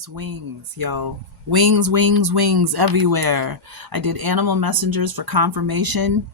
Just wings, yo. Wings, wings, wings everywhere. I did animal messengers for confirmation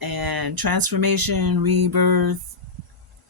and transformation, rebirth,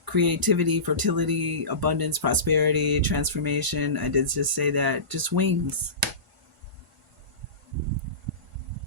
creativity, fertility, abundance, prosperity, transformation. I did just say that. Just wings.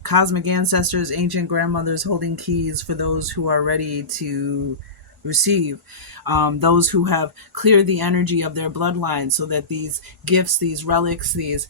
Cosmic ancestors, ancient grandmothers holding keys for those who are ready to receive. Those who have cleared the energy of their bloodline so that these gifts, these relics, this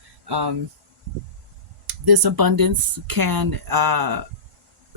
abundance can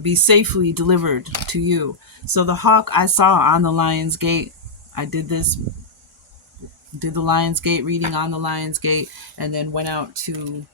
be safely delivered to you. So the hawk I saw on the Lion's Gate, I did the Lion's Gate reading on the Lion's Gate, and then went out to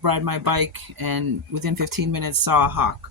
ride my bike, and within 15 minutes saw a hawk.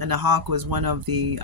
And the hawk was one of the,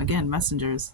again, messengers.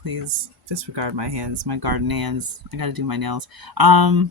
Please disregard my hands, my garden hands. I gotta do my nails. The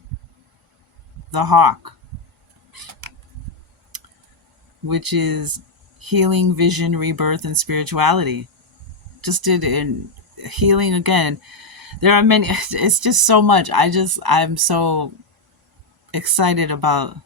hawk, which is healing, vision, rebirth, and spirituality. Just did in healing again. There are many, it's just so much. I'm so excited about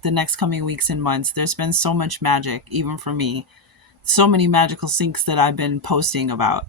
the next coming weeks and months. There's been so much magic, even for me. So many magical syncs that I've been posting about.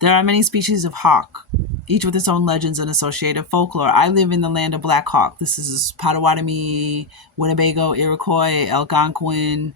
There are many species of hawk, each with its own legends and associated folklore. I live in the land of Black Hawk. This is Potawatomi, Winnebago, Iroquois, Algonquin,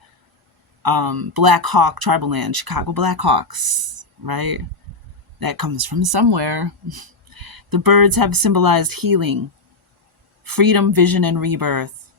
Black Hawk tribal land, Chicago Blackhawks, right? That comes from somewhere. The birds have symbolized healing, freedom, vision, and rebirth.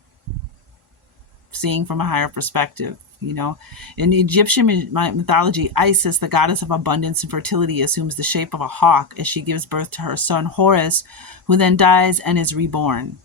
Seeing from a higher perspective, you know. In the Egyptian mythology, Isis, the goddess of abundance and fertility, assumes the shape of a hawk as she gives birth to her son Horus, who then dies and is reborn.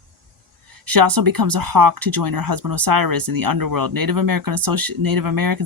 She also becomes a hawk to join her husband Osiris in the underworld. Native Americans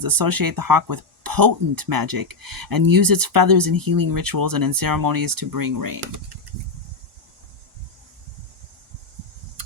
associate the hawk with potent magic and use its feathers in healing rituals and in ceremonies to bring rain.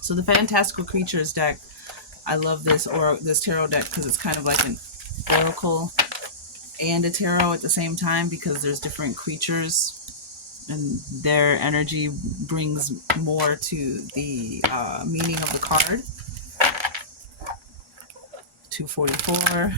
So the Fantastical Creatures deck, I love this tarot deck because it's kind of like an oracle and a tarot at the same time, because there's different creatures and their energy brings more to the meaning of the card. 244.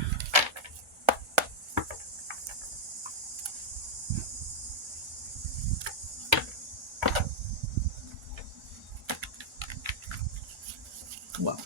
Well,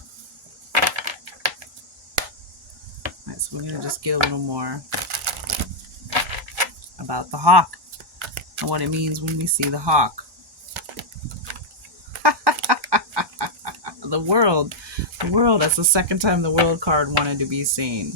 all right, so we're going to just get a little more about the hawk and what it means when we see the hawk. The world, that's the second time the world card wanted to be seen.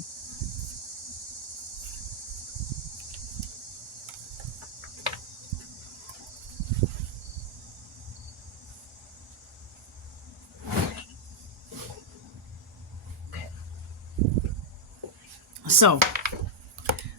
So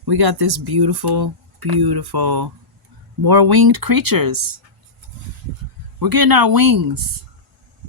we got this beautiful, beautiful, more winged creatures. We're getting our wings.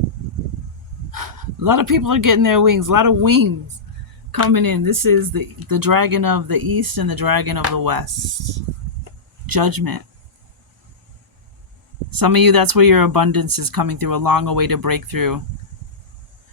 A lot of people are getting their wings. A lot of wings coming in. This is the dragon of the east and the dragon of the west. Judgment. Some of you, that's where your abundance is coming through, a long-awaited breakthrough.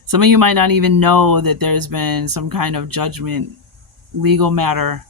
Some of you might not even know that there's been some kind of judgment, legal matter.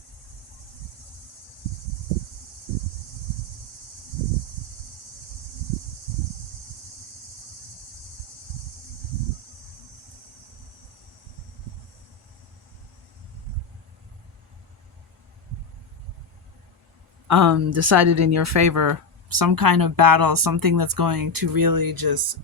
Decided in your favor. Some kind of battle, something that's going to really just,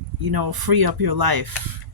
free up your life.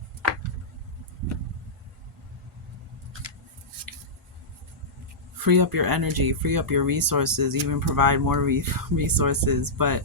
Free up your energy, free up your resources, even provide more resources. But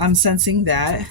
I'm sensing that.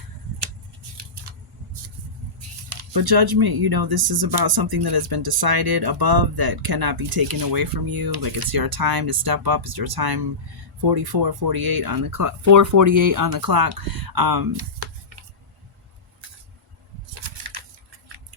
But judgment, this is about something that has been decided above that cannot be taken away from you. Like, it's your time to step up. It's your time. 4:48 on the clock. 4:48 on the clock.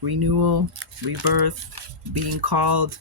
Renewal, rebirth, being called.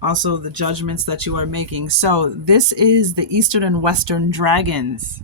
Also the judgments that you are making. So this is the Eastern and Western dragons.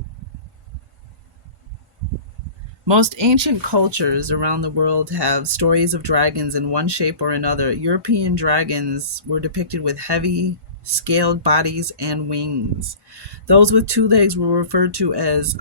Most ancient cultures around the world have stories of dragons in one shape or another. European dragons were depicted with heavy, scaled bodies and wings. Those with two legs were referred to as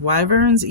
wyverns,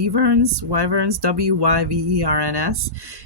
Wyverns.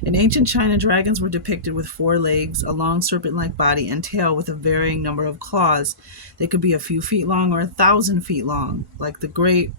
In ancient China, dragons were depicted with four legs, a long serpent like body, and tail with a varying number of claws. They could be a few feet long or 1,000 feet long, like the great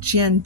Jian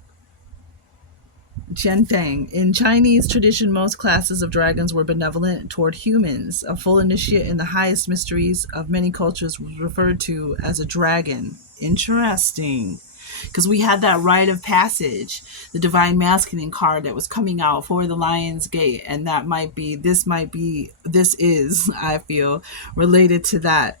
Jiantang. In Chinese tradition, most classes of dragons were benevolent toward humans. A full initiate in the highest mysteries of many cultures was referred to as a dragon. Interesting. Because we had that rite of passage, the divine masculine card that was coming out for the Lion's Gate, and this is, I feel, related to that.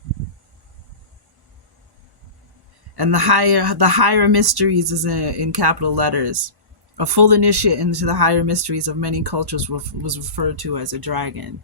And the higher mysteries is in capital letters. A full initiate into the higher mysteries of many cultures was referred to as a dragon.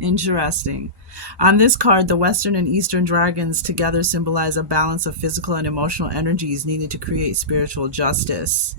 Interesting. On this card, the Western and Eastern dragons together symbolize a balance of physical and emotional energies needed to create spiritual justice.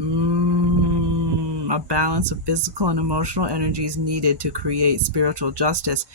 A balance of physical and emotional energies needed to create spiritual justice.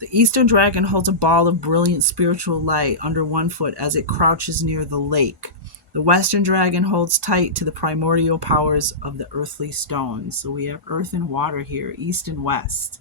The Eastern dragon holds a ball of brilliant spiritual light under one foot as it crouches near the lake. The Western dragon holds tight to the primordial powers of the earthly stones. So we have earth and water here, east and west.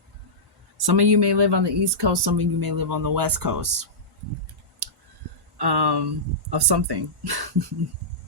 Some of you may live on the East Coast, some of you may live on the West Coast of something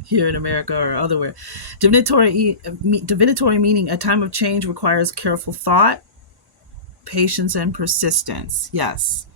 here in America or otherwhere. Divinatory meaning a time of change requires careful thought, patience, and persistence. Yes,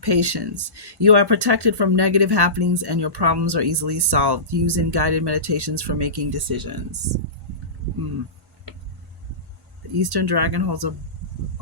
patience. You are protected from negative happenings and your problems are easily solved. Using guided meditations for making decisions. The Eastern dragon holds a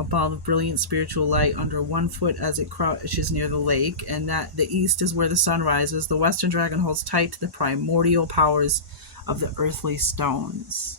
ball of brilliant spiritual light under one foot as it crouches near the lake, and that the east is where the sun rises. The Western dragon holds tight to the primordial powers of the earthly stones.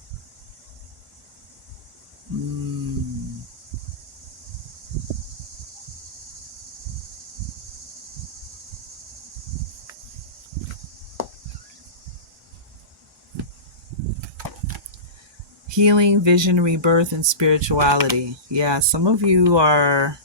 Healing, vision, rebirth, and spirituality. Yeah, some of you are.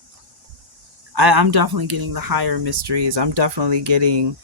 I'm definitely getting the higher mysteries. I'm definitely getting.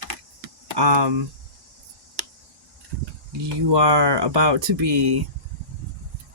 You are about to be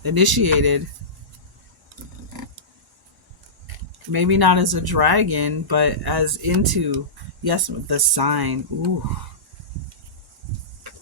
initiated. Maybe not as a dragon, but as into, yes, the sign. Ooh.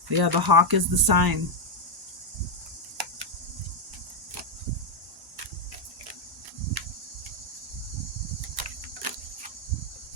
Yeah, the hawk is the sign.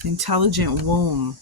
Intelligent womb.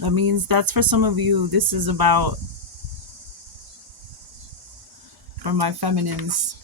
That means that's for some of you. This is about, for my feminines,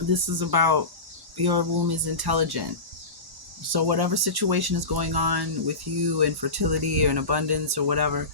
this is about your womb is intelligent. So whatever situation is going on with you in fertility or in abundance or whatever,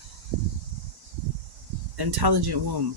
intelligent womb.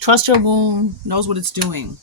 Trust your womb, knows what it's doing.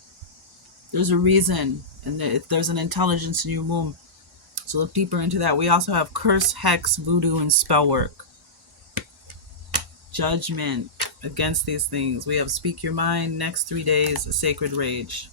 There's a reason, and there's an intelligence in your womb. So look deeper into that. We also have curse, hex, voodoo, and spell work. Judgment against these things. We have speak your mind, next 3 days, a sacred rage.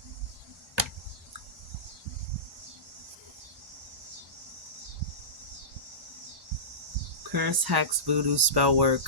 Curse, hex, voodoo, spell work.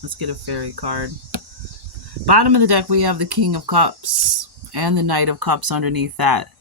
Let's get a fairy card. Bottom of the deck, we have the King of Cups and the Knight of Cups underneath that.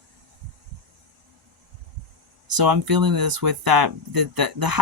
So I'm feeling this with that.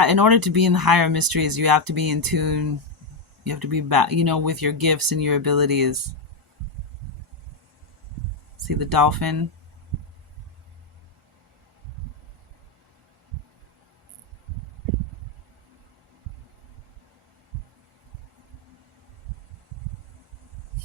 In order to be in the higher mysteries, you have to be in tune. You have to be with your gifts and your abilities. See the dolphin?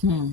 I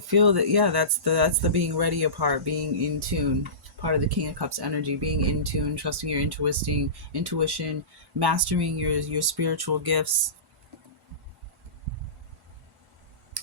feel that, yeah, that's the being ready part, being in tune. part of the King of Cups energy, being in tune, trusting your intuition, mastering your spiritual gifts.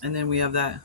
And then we have that,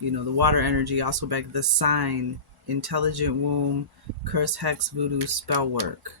the water energy, also back the sign, intelligent womb, curse, hex, voodoo, spell work.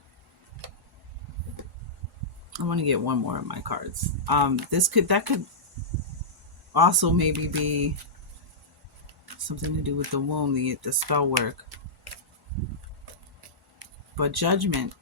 I want to get one more of my cards. That could also maybe be something to do with the womb, the spell work. But judgment,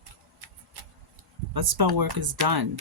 that spell work is done.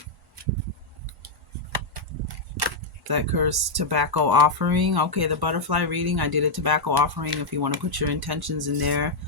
That curse, tobacco offering. Okay, the butterfly reading, I did a tobacco offering if you want to put your intentions in there.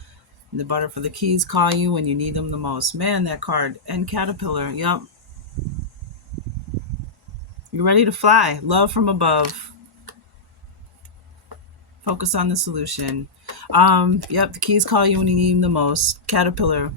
And the butter for the keys call you when you need them the most. Man, that card. And caterpillar. Yep. You're ready to fly. Love from above. Focus on the solution. Yep, the keys call you when you need them the most. Caterpillar.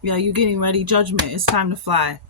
Yeah, you're getting ready. Judgment. It's time to fly.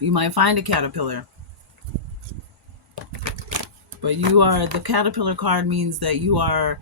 You might find a caterpillar. But the caterpillar card means that you are,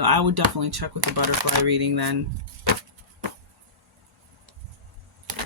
I would definitely check with the butterfly reading then.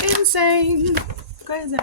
Insane. Crazy.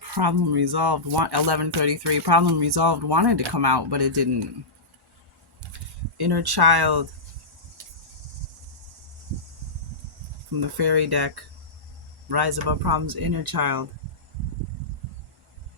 Problem resolved. 1133. Problem resolved wanted to come out, but it didn't. Inner child from the fairy deck. Rise above problems. Inner child.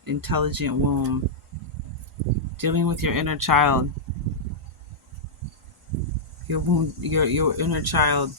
Intelligent womb. Dealing with your inner child. Your womb. Your inner child.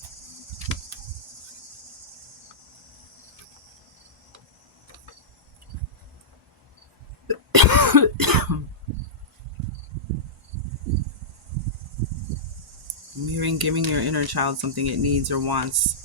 Mirroring, giving your inner child something it needs or wants.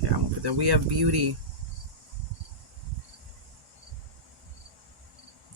Yeah, over there. We have beauty.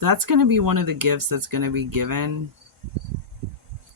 That's going to be one of the gifts that's going to be given,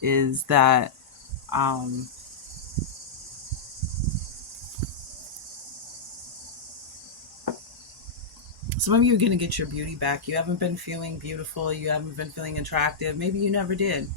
is that some of you are going to get your beauty back. You haven't been feeling beautiful. You haven't been feeling attractive. Maybe you never did.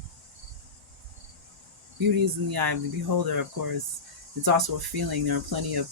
Beauty is in the eye of the beholder, of course. It's also a feeling. There are plenty of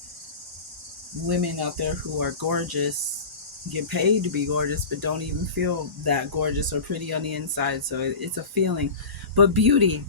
women out there who are gorgeous, get paid to be gorgeous, but don't even feel that gorgeous or pretty on the inside. So it's a feeling. But beauty.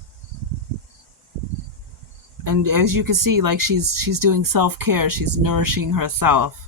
And as you can see, like she's doing self-care. She's nourishing herself.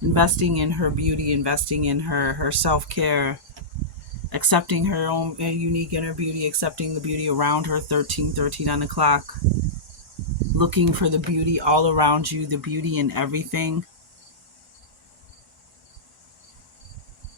Investing in her beauty, investing in her self-care, accepting her own unique inner beauty, accepting the beauty around her, 1313 on the clock, looking for the beauty all around you, the beauty in everything,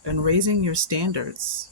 and raising your standards.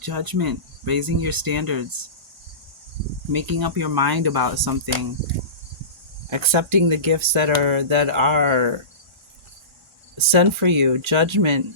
Judgment, raising your standards, making up your mind about something, accepting the gifts that are sent for you. Judgment,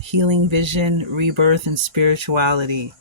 healing, vision, rebirth, and spirituality.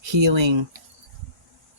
Healing.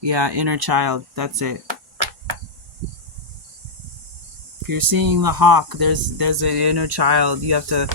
Yeah, inner child. That's it. If you're seeing the hawk, there's an inner child. You have to,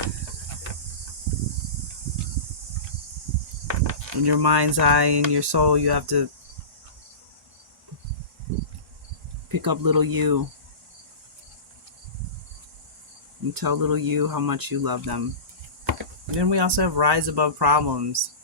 in your mind's eye, in your soul, you have to pick up little you and tell little you how much you love them. And then we also have rise above problems,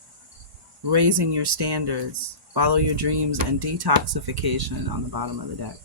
raising your standards, follow your dreams, and detoxification on the bottom of the deck.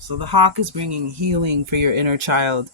So the hawk is bringing healing for your inner child.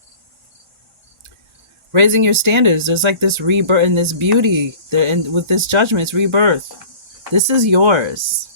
Raising your standards, there's like this rebirth and this beauty, and with this judgment, it's rebirth. This is yours.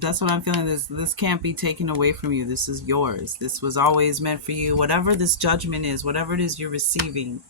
That's what I'm feeling. This can't be taken away from you. This is yours. This was always meant for you. Whatever this judgment is, whatever it is you're receiving,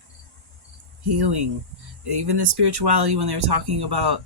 healing. Even the spirituality, when they were talking about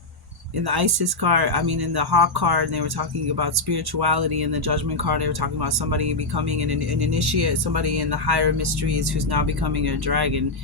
in the Isis card, I mean, in the Hawk card, and they were talking about spirituality. In the Judgment card, they were talking about somebody becoming an initiate, somebody in the higher mysteries who's now becoming a dragon.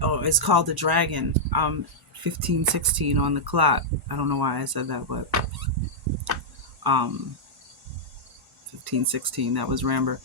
Oh, it's called the dragon. 1516 on the clock. I don't know why I said that, but um 1516, that was Rambert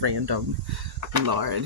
random. Lord,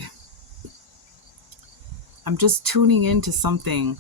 I'm just tuning into something.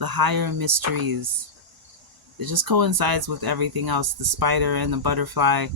The higher mysteries. It just coincides with everything else, the spider and the butterfly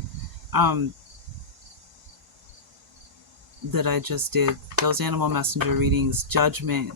that I just did. Those animal messenger readings, judgment,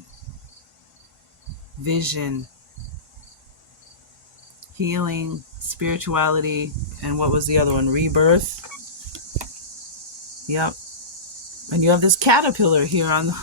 vision, healing, spirituality, and what was the other one? Rebirth. Yep. And you have this caterpillar here on the...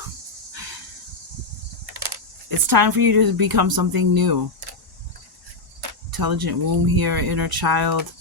It's time for you to become something new. Intelligent womb here, inner child.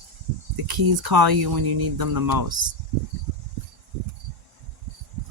The keys call you when you need them the most.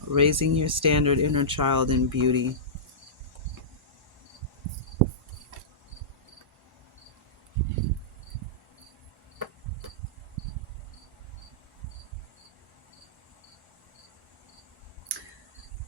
Raising your standard, inner child, in beauty.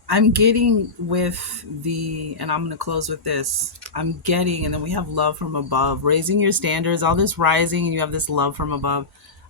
I'm getting with the, and I'm going to close with this. I'm getting, and then we have love from above, raising your standards, all this rising, and you have this love from above.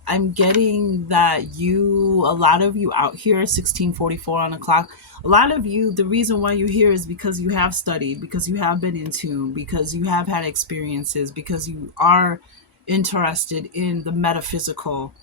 I'm getting that a lot of you out here, 1644 on the clock, a lot of you, the reason why you're here is because you have studied, because you have been in tune, because you have had experiences, because you are interested in the metaphysical,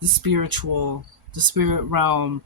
the spiritual, the spirit realm,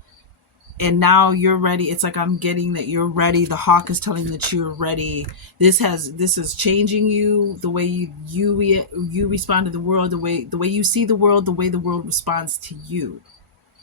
and now you're ready. It's like I'm getting that you're ready. The hawk is telling that you're ready. This is changing you, the way you respond to the world, the way you see the world, the way the world responds to you.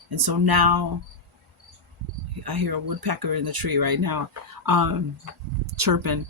And so now I hear a woodpecker in the tree right now, chirping,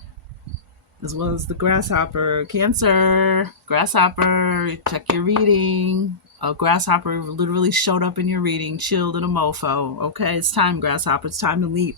as well as the grasshopper. Cancer, grasshopper, check your reading. A grasshopper literally showed up in your reading, chilled in a mofo. Okay, it's time, grasshopper. It's time to leap.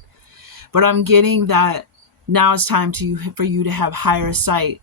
But I'm getting that now it's time for you to have higher sight,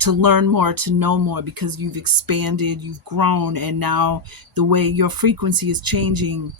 to learn more, to know more, because you've expanded, you've grown, and now the way your frequency is changing.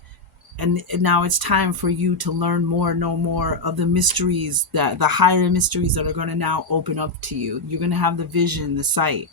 And now it's time for you to learn more, know more of the mysteries, that the higher mysteries that are going to now open up to you. You're going to have the vision, the sight,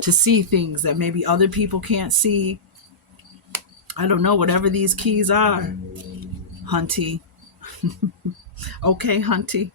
to see things that maybe other people can't see. I don't know, whatever these keys are, Hunty. Okay, Hunty.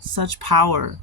Such power.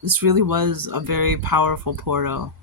This really was a very powerful portal.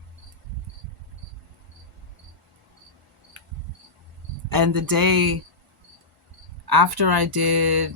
And the day after I did,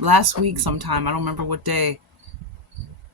last week sometime, I don't remember what day,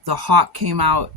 the hawk came out,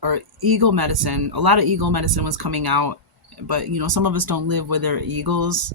or eagle medicine. A lot of eagle medicine was coming out, but some of us don't live where there are eagles,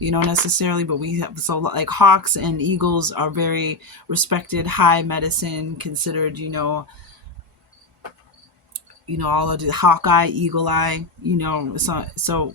necessarily, but we have, so like hawks and eagles are very respected, high medicine, considered, all of the Hawkeye, Eagle Eye, so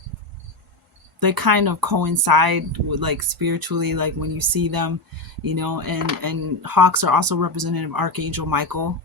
they kind of coincide with, like, spiritually, like when you see them, and hawks are also representative of Archangel Michael,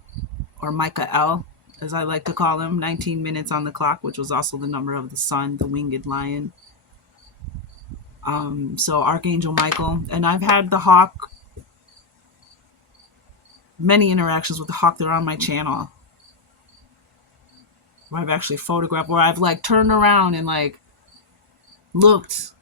or Michael, as I like to call him, 19 minutes on the clock, which was also the number of the sun, the winged lion. So Archangel Michael, and I've had the hawk, many interactions with the hawk that are on my channel, where I've actually photographed, where I've like turned around and like looked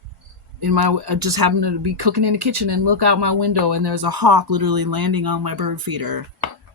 in my, just happened to be cooking in the kitchen and look out my window and there's a hawk literally landing on my bird feeder,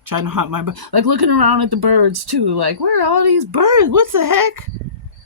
trying to hunt my bird, like looking around at the birds too, like, where are all these birds? What's the heck?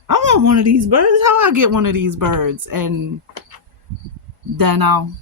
I want one of these birds. How I get one of these birds? And then I'll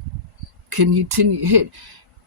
continue hit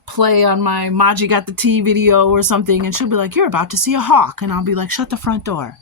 play on my Maji Got the Tea video or something, and she'll be like, you're about to see a hawk, and I'll be like, shut the front door.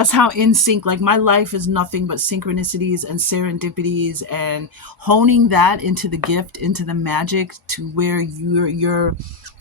That's how in sync, like my life is nothing but synchronicities and serendipities, and honing that into the gift, into the magic, to where you're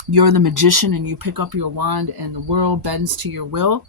the magician and you pick up your wand and the world bends to your will.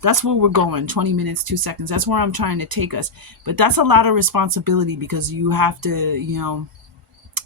That's where we're going. 20 minutes, 2 seconds. That's where I'm trying to take us. But that's a lot of responsibility, because you have to,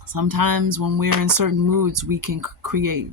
sometimes when we're in certain moods, we can create,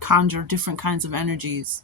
conjure different kinds of energies.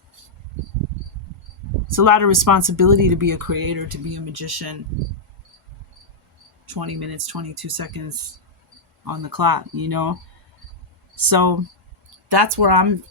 It's a lot of responsibility to be a creator, to be a magician. 20 minutes, 22 seconds on the clock. So that's where I'm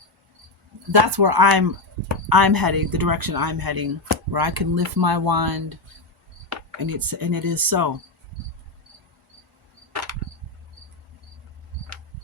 heading, the direction I'm heading, where I can lift my wand, and it is so.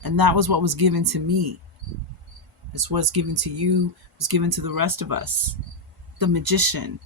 And that was what was given to me. This was given to you, was given to the rest of us. The magician.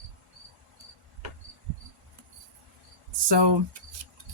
So,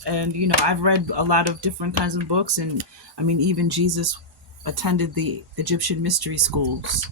and I've read a lot of different kinds of books, and I mean, even Jesus attended the Egyptian mystery schools.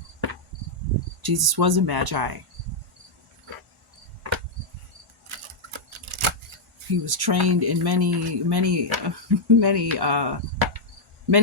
Jesus was a magi. He was trained in many, many, many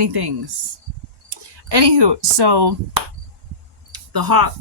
things. Anywho, so the hawk